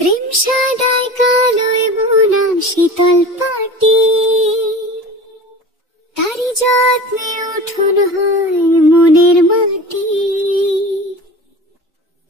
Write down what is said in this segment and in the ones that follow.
প্রেম সাদায় কালোয় বোনা শীতল পাটি, তারি যত্নে উঠোন হয় মনের মাটি।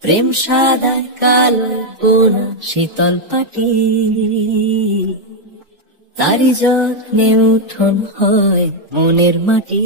প্রেম সাদায় কালোয় বোনা শীতল পাটি, তারি যত্নে উঠোন হয় মনের মাটি।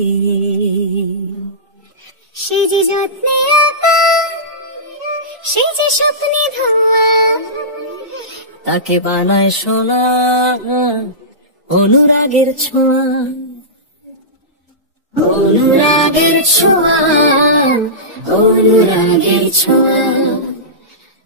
সে যে যত্নে আঁকা, সে যে স্বপ্নে ধোয়া, তাকে বানায় সোনা অনুরাগের ছোঁয়া। অনুরাগের ছোঁয়া, অনুরাগের ছোঁয়া,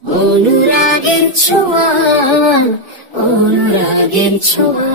অনুরাগের ছোঁয়া, অনুরাগের ছোঁয়া।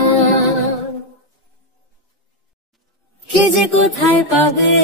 কে যে কোথায় পাবে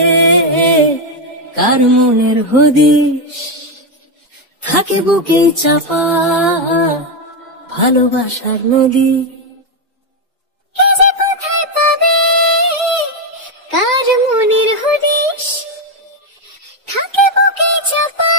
কার মনের হদিস, থাকে বুকে চাপা ভালোবাসার নদী। কে যে কোথায় পাবে কার মনের হদিস, থাকে বুকে চাপা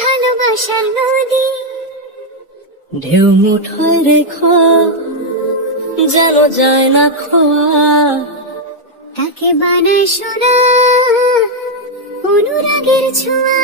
ভালোবাসার নদী। ঢেউ মুঠোয় রেখো যেন যায় না খোয়া, তাকে বানায় সোনা অনুরাগের ছোঁয়া।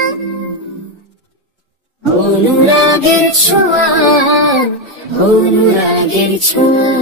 অনুরাগের ছোঁয়া, অনুরাগের ছোঁয়া,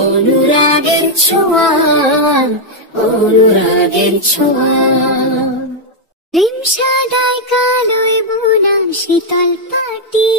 অনুরাগের ছোঁয়া, অনুরাগের ছোঁয়া। প্রেম সাদায় কালোয় বোনা শীতল পাটি,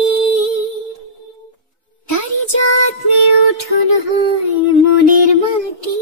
তারি যত্নে উঠোন হয় মনের মাটি।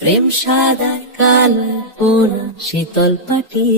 প্রেম সাদায় কালোয় বোনা শীতল পাটি,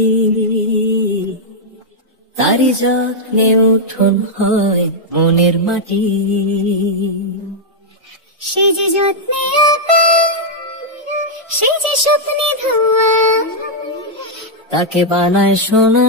তারি যত্নে উঠোন হয় মনের মাটি। সে যে যত্নে আঁকা, সে যে স্বপ্নে ধোয়া, তাকে বানায় সোনা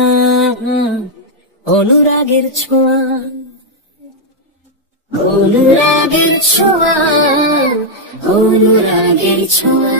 অনুরাগের ছোঁয়া। অনুরাগের ছোঁয়া, অনুরাগের ছোঁয়া,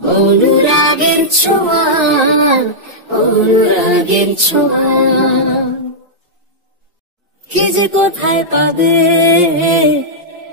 অনুরাগের ছোঁয়া, অনুরাগের ছোঁয়া। কে যে কোথায় পাবে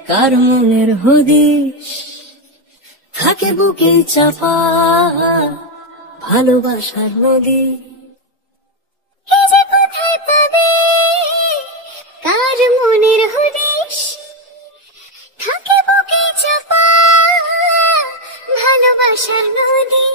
কার মনের হদিস, থাকে বুকে চাপা ভালোবাসার নদী। কে যে কোথায় পাবে কার মনের হদিস, থাকে বুকে চাপা ভালোবাসার নদী।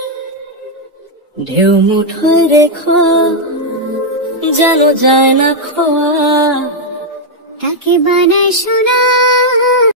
ঢেউ মুঠোয় রেখো যেন যায় না খোয়া, তাকে বানায় সোনা